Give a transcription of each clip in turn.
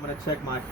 I'm gonna check my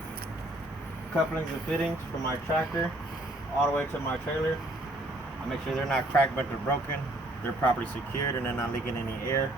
couplings and fittings from my tractor all the way to my trailer. I make sure they're not cracked, but they're broken. They're properly secured and they're not leaking any air.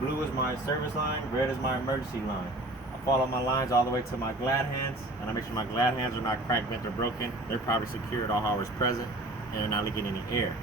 Blue is my service line, red is my emergency line. I follow my lines all the way to my glad hands, and I make sure my glad hands are not cracked, bent, or broken. They're properly secured, all hardware is present, and they're not leaking any air.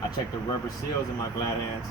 I check the rubber seals in my glad hands.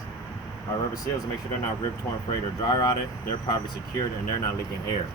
My rubber seals to make sure they're not ripped, torn, frayed, or dry rotted. They're properly secured and they're not leaking air.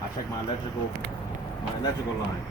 I check my electrical line.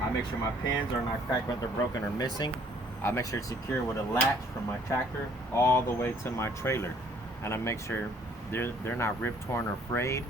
I make sure my pins are not cracked, bent, or broken, or missing. I make sure it's secure with a latch from my tractor all the way to my trailer. And I make sure they're not ripped, torn, or frayed.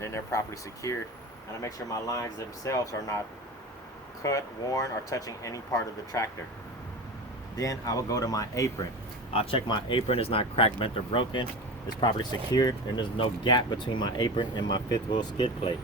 Then they're properly secured. And I make sure my lines themselves are not cut, worn, or touching any part of the tractor. Then I will go to my apron. I'll check my apron is not cracked, bent, or broken. It's properly secured, and there's no gap between my apron and my fifth wheel skid plate.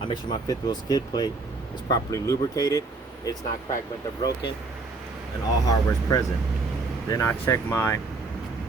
I make sure my fifth wheel skid plate is properly lubricated. It's not cracked, bent, or broken, and all hardware is present. Then I check my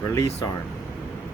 release arm.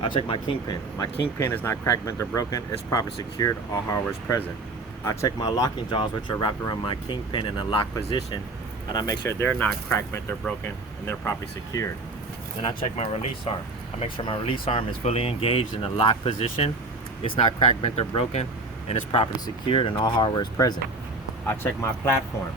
I check my kingpin. My kingpin is not cracked, bent, or broken. It's properly secured. All hardware is present. I check my locking jaws, which are wrapped around my kingpin in a lock position, and I make sure they're not cracked, bent, or broken, and they're properly secured. Then I check my release arm. I make sure my release arm is fully engaged in a lock position. It's not cracked, bent, or broken, and it's properly secured, and all hardware is present. I check my platform.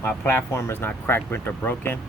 My platform is not cracked, bent, or broken.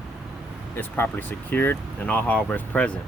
It's properly secured, and all hardware is present.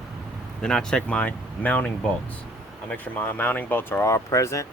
Then I check my mounting bolts. I make sure my mounting bolts are all present.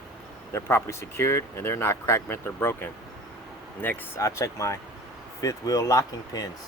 They're properly secured, and they're not cracked, bent, or broken. Next, I check my fifth wheel locking pins.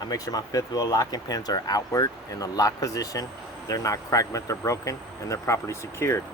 I make sure my fifth wheel locking pins are outward in a lock position. They're not cracked, bent, or broken, and they're properly secured.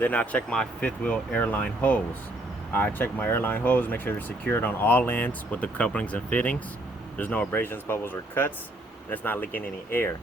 Then I check my fifth wheel airline hose. I check my airline hose, make sure they're secured on all ends with the couplings and fittings. There's no abrasions, bubbles, or cuts, and it's not leaking any air.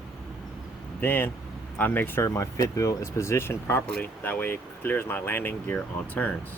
Then I make sure my fifth wheel is positioned properly. That way it clears my landing gear on turns.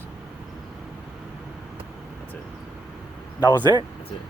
That's it. That was it? That's it.